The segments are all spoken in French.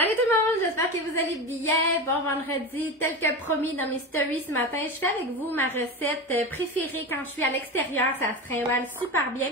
Salut tout le monde, j'espère que vous allez bien. Bon vendredi, tel que promis dans mes stories ce matin, je fais avec vous ma recette préférée quand je suis à l'extérieur. Ça se trimballe super bien.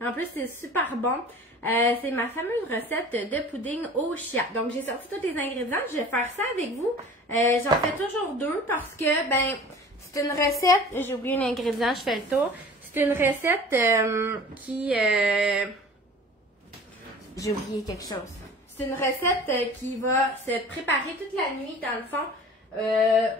En plus, c'est super bon. C'est ma fameuse recette de pudding au chia. Donc, j'ai sorti tous les ingrédients. Je vais faire ça avec vous. J'en fais toujours deux parce que, ben, c'est une recette. J'ai oublié un ingrédient, je fais le tour. C'est une recette qui... J'ai oublié quelque chose. C'est une recette qui va se préparer toute la nuit, dans le fond,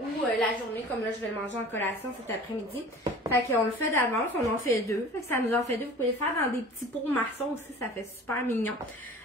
ou la journée, comme là, je vais le manger en collation cet après-midi. Fait qu'on le fait d'avance, on en fait deux. Fait que ça nous en fait deux. Vous pouvez le faire dans des petits pots maçons aussi, ça fait super mignon.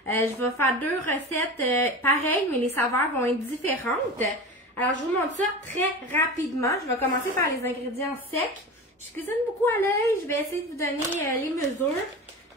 Je vais faire deux recettes pareilles, mais les saveurs vont être différentes. Alors, je vous montre ça très rapidement. Je vais commencer par les ingrédients secs. Je cuisine beaucoup à l'œil. Je vais essayer de vous donner les mesures.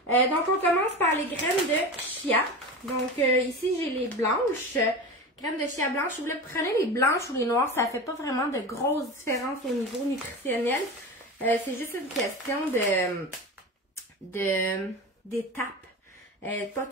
Donc, on commence par les graines de chia. Donc, ici, j'ai les blanches. Graines de chia blanches. Si vous prenez les blanches ou les noires, ça ne fait pas vraiment de grosses différences au niveau nutritionnel. C'est juste une question d'étape.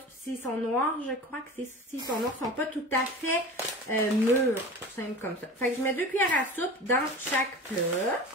S'ils sont noirs, je crois que s'ils sont noirs, ils ne sont pas tout à fait mûrs. Simple comme ça. Fait que je mets 2 cuillères à soupe dans chaque plat.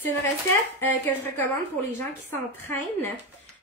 C'est une recette que je recommande pour les gens qui s'entraînent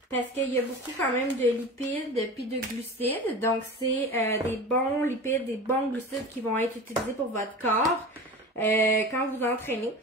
parce qu'il y a beaucoup quand même de lipides puis de glucides. Donc, c'est des bons lipides, des bons glucides qui vont être utilisés pour votre corps quand vous entraînez.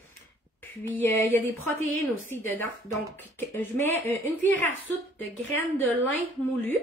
Puis, il y a des protéines aussi dedans. Donc, je mets 1 cuillère à soupe de graines de lin moulu.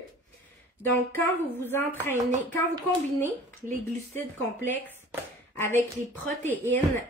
Donc, quand vous vous entraînez, quand vous combinez les glucides complexes avec les protéines,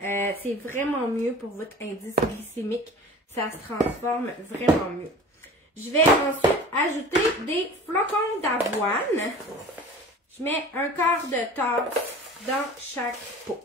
c'est vraiment mieux pour votre indice glycémique. Ça se transforme vraiment mieux. Je vais ensuite ajouter des flocons d'avoine. Je mets 1/4 de tasse dans chaque pot.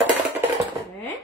Okay.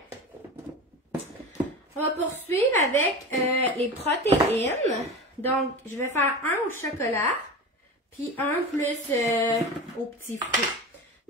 On va poursuivre avec les protéines. Donc, je vais faire un au chocolat, puis un plus aux petits fruits.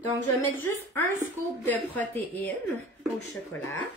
Donc, je vais mettre juste 1 scoop de protéines au chocolat.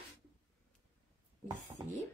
Ici.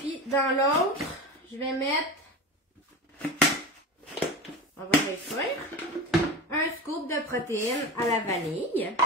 Puis, dans l'autre, je vais mettre, on va réduire, 1 scoop de protéines à la vanille.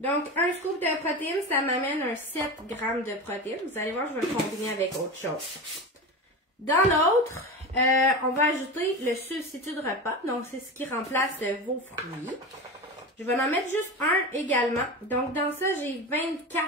Donc, 1 scoop de protéines, ça m'amène un 7 g de protéines. Vous allez voir, je vais le combiner avec autre chose. Dans l'autre, on va ajouter le substitut de repas. Donc, c'est ce qui remplace vos fruits. Je vais en mettre juste un également. Donc, dans ça, j'ai 24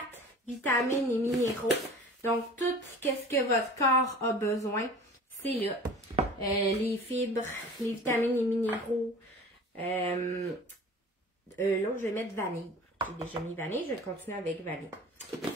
vitamines et minéraux. Donc, tout ce que votre corps a besoin, c'est là. Les fibres, les vitamines et minéraux. Là, je vais mettre vanille. J'ai déjà mis vanille, je vais continuer avec vanille.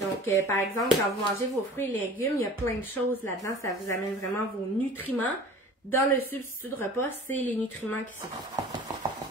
Donc, par exemple, quand vous mangez vos fruits et légumes, il y a plein de choses là-dedans. Ça vous amène vraiment vos nutriments. Dans le substitut de repas, c'est les nutriments qui sont.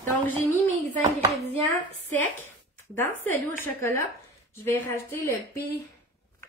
Donc, j'ai mis mes ingrédients secs. Dans celui au chocolat, je vais rajouter le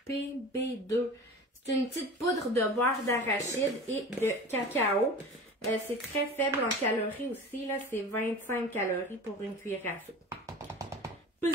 PB2. C'est une petite poudre de beurre d'arachide et de cacao. C'est très faible en calories aussi. Là, c'est 25 calories pour 1 cuillère à soupe.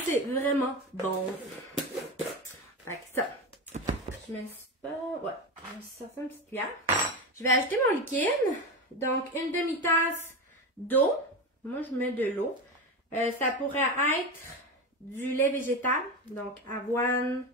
C'est vraiment bon. Fait que ça. Je me suis pas... Ouais, je me suis sorti une petite cuillère. Je vais ajouter mon liquide. Donc, 1 demi-tasse d'eau. Moi, je mets de l'eau. Ça pourrait être du lait végétal. Donc, avoine,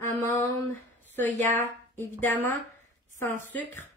amandes, soya. Évidemment, sans sucre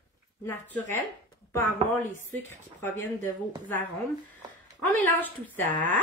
naturel. Pour pas avoir les sucres qui proviennent de vos arômes. On mélange tout ça.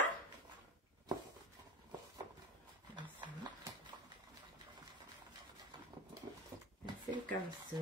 Comme ça.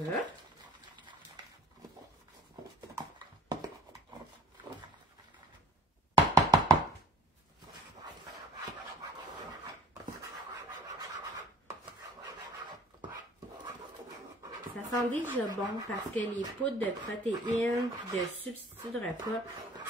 Ça sent déjà bon parce que les poudres de protéines, de substituts de repas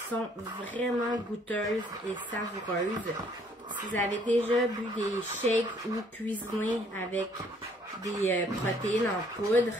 sont vraiment goûteuses et savoureuses. Si vous avez déjà bu des shakes ou cuisiné avec des protéines en poudre,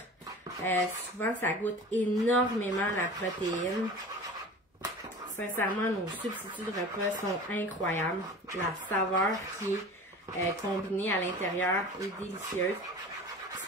souvent ça goûte énormément la protéine. Sincèrement, nos substituts de repas sont incroyables. La saveur qui est combinée à l'intérieur est délicieuse.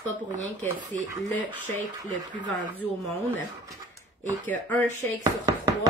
c'est pas pour rien que c'est le shake le plus vendu au monde. Et qu'un shake sur 3,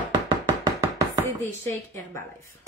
c'est des shakes Herbalife.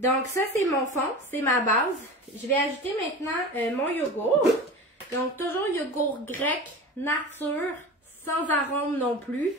Donc ça, c'est mon fond, c'est ma base. Je vais ajouter maintenant mon yogourt. Donc toujours yogourt grec, nature, sans arôme non plus.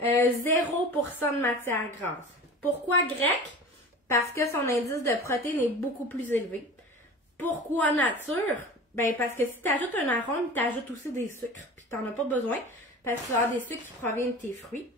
0% de matière grasse. Pourquoi grec? Parce que son indice de protéines est beaucoup plus élevé. Pourquoi nature? Ben parce que si tu ajoutes un arôme, tu ajoutes aussi des sucres. Puis tu n'en as pas besoin parce que tu vas avoir des sucres qui proviennent de tes fruits.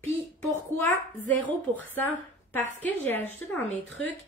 Puis pourquoi 0%? Parce que j'ai ajouté dans mes trucs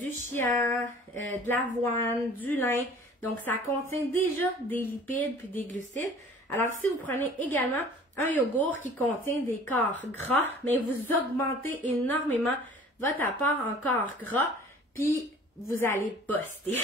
du chia, de l'avoine, du lin. Donc ça contient déjà des lipides puis des glucides. Alors si vous prenez également un yogourt qui contient des corps gras, mais vous augmentez énormément votre apport en corps gras, puis vous allez poster.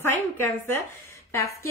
Simple comme ça. Parce que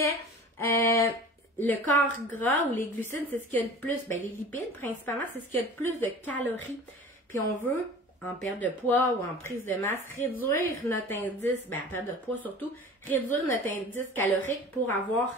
le corps gras ou les glucides, c'est ce qu'il y a de plus, ben les lipides principalement, c'est ce qu'il y a de plus de calories. Puis on veut, en perte de poids ou en prise de masse, réduire notre indice, ben en perte de poids surtout, réduire notre indice calorique pour avoir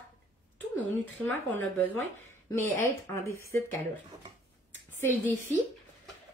tous nos nutriments qu'on a besoin, mais être en déficit calorique. C'est le défi.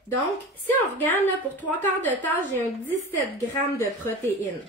Donc, si on regarde, là, pour 3/4 de tasse, j'ai un 17 grammes de protéines.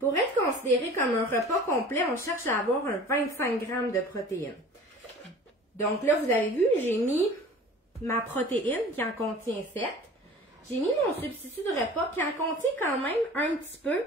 Pour être considéré comme un repas complet, on cherche à avoir un 25 grammes de protéines. Donc là, vous avez vu, j'ai mis ma protéine qui en contient 7. J'ai mis mon substitut de repas qui en contient quand même un petit peu.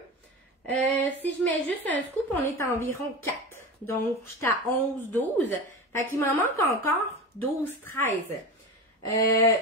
Si je mets juste un scoop, on est à environ 4. Donc, je suis à 11, 12. Fait qu'il m'en manque encore 12, 13.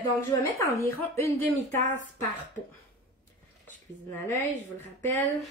Donc, je vais mettre environ une demi-tasse par pot. Je cuisine à l'œil, je vous le rappelle.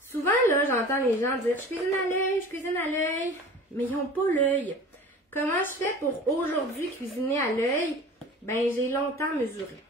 Souvent, là, j'entends les gens dire « Je cuisine à l'œil », mais ils n'ont pas l'œil. Comment je fais pour aujourd'hui cuisiner à l'œil? Ben, j'ai longtemps mesuré.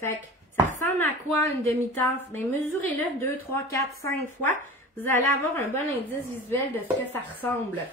Fait que ça ressemble à quoi une demi-tasse? Ben, mesurez-le 2, 3, 4, 5 fois. Vous allez avoir un bon indice visuel de ce que ça ressemble.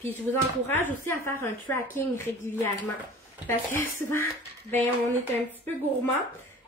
Puis, je vous encourage aussi à faire un tracking régulièrement. Parce que souvent, ben, on est un petit peu gourmand.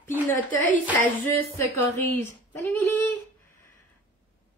Puis, notre œil s'ajuste, se corrige. Salut, Milly!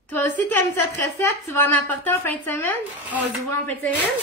Toi aussi, t'aimes cette recette? Tu vas en apporter en fin de semaine? On se voit en fin de semaine?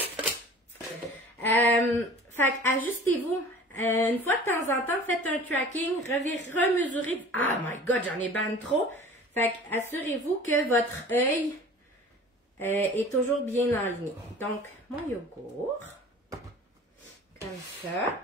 Fait qu'ajustez-vous. Une fois de temps en temps, faites un tracking, remesurez. Ah my god, j'en ai ben trop. Fait qu'assurez-vous que votre œil est toujours bien enligné. Donc, mon yogourt. Comme ça.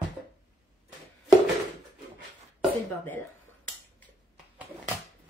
C'est le bordel.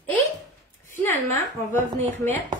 Et finalement, on va venir mettre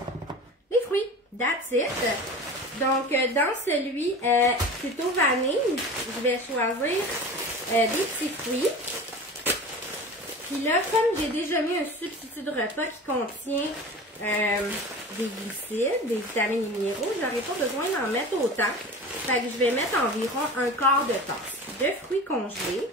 les fruits. That's it. Donc, dans celui plutôt vanille, je vais choisir des petits fruits. Puis là, comme j'ai déjà mis un substitut de repas qui contient des glucides, des vitamines et minéraux, j'aurais pas besoin d'en mettre autant. Fait que je vais mettre environ un quart de tasse de fruits congelés.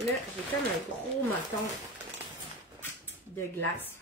Là, j'ai comme un gros moton de glace.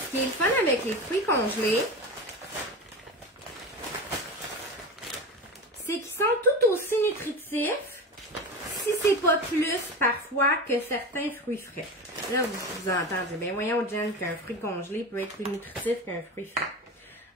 Ce qui est le fun avec les fruits congelés, c'est qu'ils sont tout aussi nutritifs, si c'est pas plus parfois que certains fruits frais. Là, vous entendez, bien voyons Jen qu'un fruit congelé peut être plus nutritif qu'un fruit frais.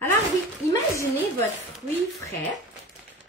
Alors oui, imaginez votre fruit frais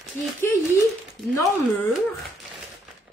qui est cueilli non mûr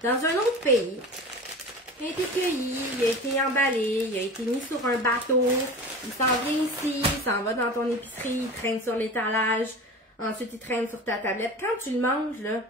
dans un autre pays. Il a été cueilli, il a été emballé, il a été mis sur un bateau, il s'en vient ici, il s'en va dans ton épicerie, il traîne sur l'étalage, ensuite il traîne sur ta tablette. Quand tu le manges, là,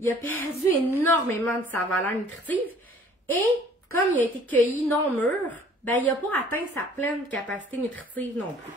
il a perdu énormément de sa valeur nutritive et comme il a été cueilli non mûr, ben il n'a pas atteint sa pleine capacité nutritive non plus.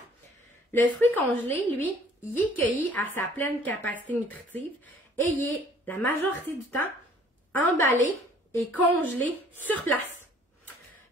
Le fruit congelé, lui, il est cueilli à sa pleine capacité nutritive et il est la majorité du temps emballé et congelé sur place.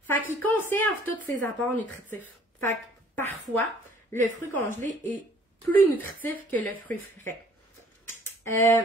Fait qu'il conserve tous ses apports nutritifs. Fait que parfois, le fruit congelé est plus nutritif que le fruit frais.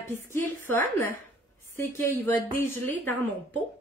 Puis ce qui est le fun, c'est qu'il va dégeler dans mon pot,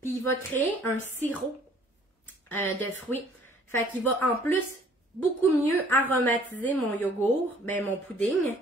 puis il va créer un sirop de fruits. Fait qu'il va en plus beaucoup mieux aromatiser mon yogourt, ben mon pudding,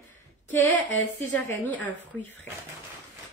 que si j'aurais mis un fruit frais.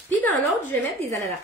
Puis dans l'autre, je vais mettre des ananas.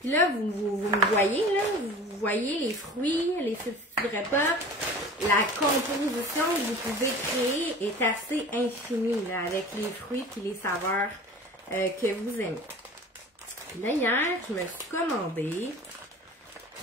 Puis là, vous me voyez, là, vous voyez les fruits, les substituts de repas. La composition que vous pouvez créer est assez infinie, là, avec les fruits et les saveurs que vous aimez. Puis là, hier, je me suis commandé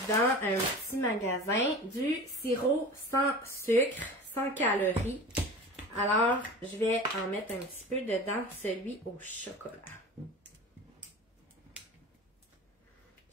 dans un petit magasin du sirop sans sucre, sans calories. Alors, je vais en mettre un petit peu dedans, celui au chocolat.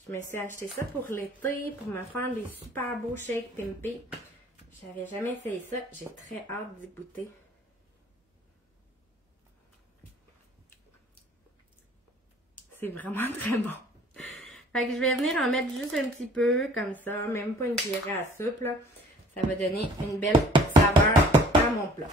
Je me suis acheté ça pour l'été, pour me faire des super beaux shakes pimpés. J'avais jamais essayé ça. J'ai très hâte d'y goûter. C'est vraiment très bon. Fait que je vais venir en mettre juste un petit peu, comme ça. Même pas une cuillerée à soupe, là. Ça va donner une belle saveur à mon plat.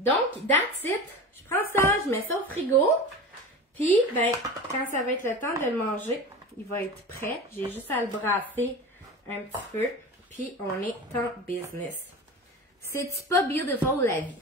Donc, that's it. Je prends ça, je mets ça au frigo. Puis, ben, quand ça va être le temps de le manger, il va être prêt. J'ai juste à le brasser un petit peu. Puis, on est en business. C'est-tu pas beautiful la vie?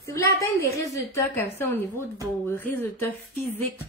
Si vous voulez atteindre des résultats comme ça au niveau de vos résultats physiques,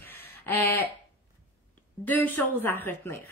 deux choses à retenir.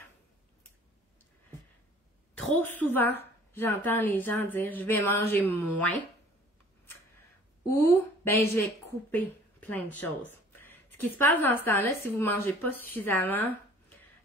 Trop souvent, j'entends les gens dire « je vais manger moins » ou « ben je vais couper plein de choses ». Ce qui se passe dans ce temps-là, si vous ne mangez pas suffisamment,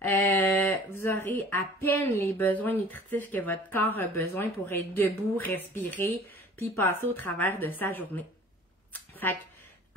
vous aurez à peine les besoins nutritifs que votre corps a besoin pour être debout, respirer, puis passer au travers de sa journée. Fait que,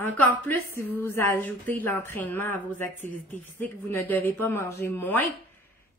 encore plus si vous ajoutez de l'entraînement à vos activités physiques, vous ne devez pas manger moins,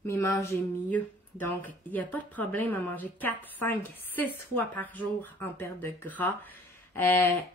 mais manger mieux. Donc, il n'y a pas de problème à manger 4, 5, 6 fois par jour en perte de gras.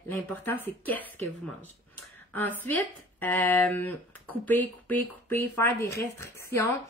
L'important, c'est qu'est-ce que vous mangez. Ensuite, couper, faire des restrictions,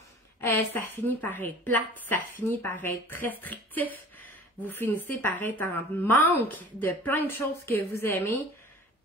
ça finit par être plate, ça finit par être restrictif. Vous finissez par être en manque de plein de choses que vous aimez,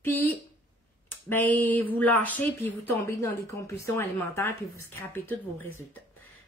puis ben vous lâchez, puis vous tombez dans des compulsions alimentaires, puis vous scrapez tous vos résultats.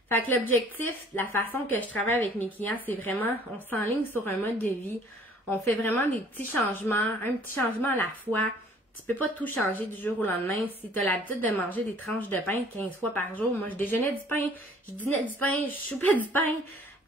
Fait que l'objectif, la façon que je travaille avec mes clients, c'est vraiment, on s'enligne sur un mode de vie, on fait vraiment des petits changements, un petit changement à la fois. Tu peux pas tout changer du jour au lendemain. Si tu as l'habitude de manger des tranches de pain 15 fois par jour, moi je déjeunais du pain, je dînais du pain, je soupais du pain.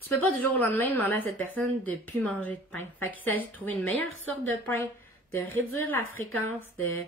Tu peux pas du jour au lendemain demander à cette personne de plus manger de pain. Fait qu'il s'agit de trouver une meilleure sorte de pain, de réduire la fréquence, de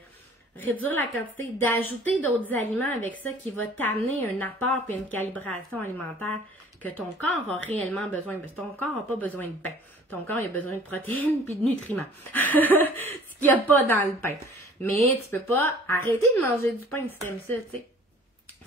réduire la quantité, d'ajouter d'autres aliments avec ça qui va t'amener un apport et une calibration alimentaire que ton corps a réellement besoin. Parce que ton corps n'a pas besoin de pain. Ton corps il a besoin de protéines puis de nutriments. Ce qu'il n'y a pas dans le pain. Mais tu peux pas arrêter de manger du pain si t'aimes ça, tu sais.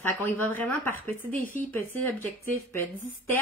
Fait qu'on y va vraiment par petits défis, petits objectifs, petits steps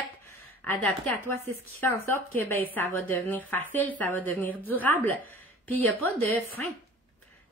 adaptés à toi. C'est ce qui fait en sorte que ben ça va devenir facile, ça va devenir durable. Puis il n'y a pas de fin.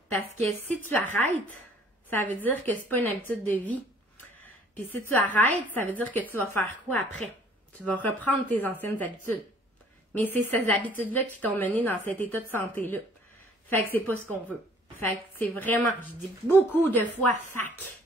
Parce que si tu arrêtes, ça veut dire que c'est pas une habitude de vie. Puis si tu arrêtes, ça veut dire que tu vas faire quoi après? Tu vas reprendre tes anciennes habitudes. Mais c'est ces habitudes-là qui t'ont mené dans cet état de santé-là. Fait que c'est pas ce qu'on veut. Fait que c'est vraiment, je dis beaucoup de fois fac.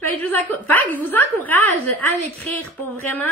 Fait que je vous encourage à m'écrire pour vraiment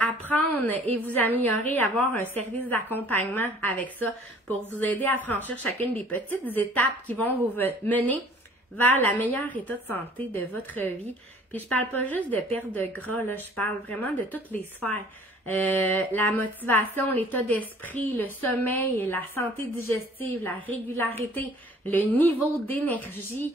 apprendre et vous améliorer, avoir un service d'accompagnement avec ça pour vous aider à franchir chacune des petites étapes qui vont vous mener vers la meilleure état de santé de votre vie. Puis je parle pas juste de perte de gras, là, je parle vraiment de toutes les sphères. La motivation, l'état d'esprit, le sommeil, la santé digestive, la régularité, le niveau d'énergie.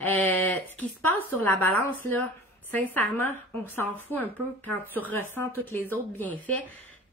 Ce qui se passe sur la balance, là, sincèrement, on s'en fout un peu quand tu ressens tous les autres bienfaits.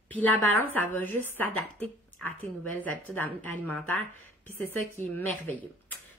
Puis la balance, elle va juste s'adapter à tes nouvelles habitudes alimentaires. Puis c'est ça qui est merveilleux.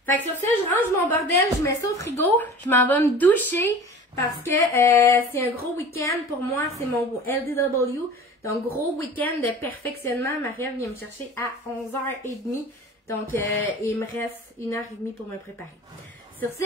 Fait que sur ça, je range mon bordel, je mets ça au frigo, je m'en vais me doucher. Parce que c'est un gros week-end pour moi, c'est mon LDW. Donc, gros week-end de perfectionnement. Marie-Ève vient me chercher à 11h30. Donc, il me reste 1h30 pour me préparer. Sur ce,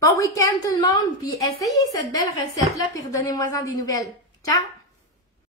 bon week-end tout le monde. Puis, essayez cette belle recette-là, puis redonnez-moi-en des nouvelles. Ciao!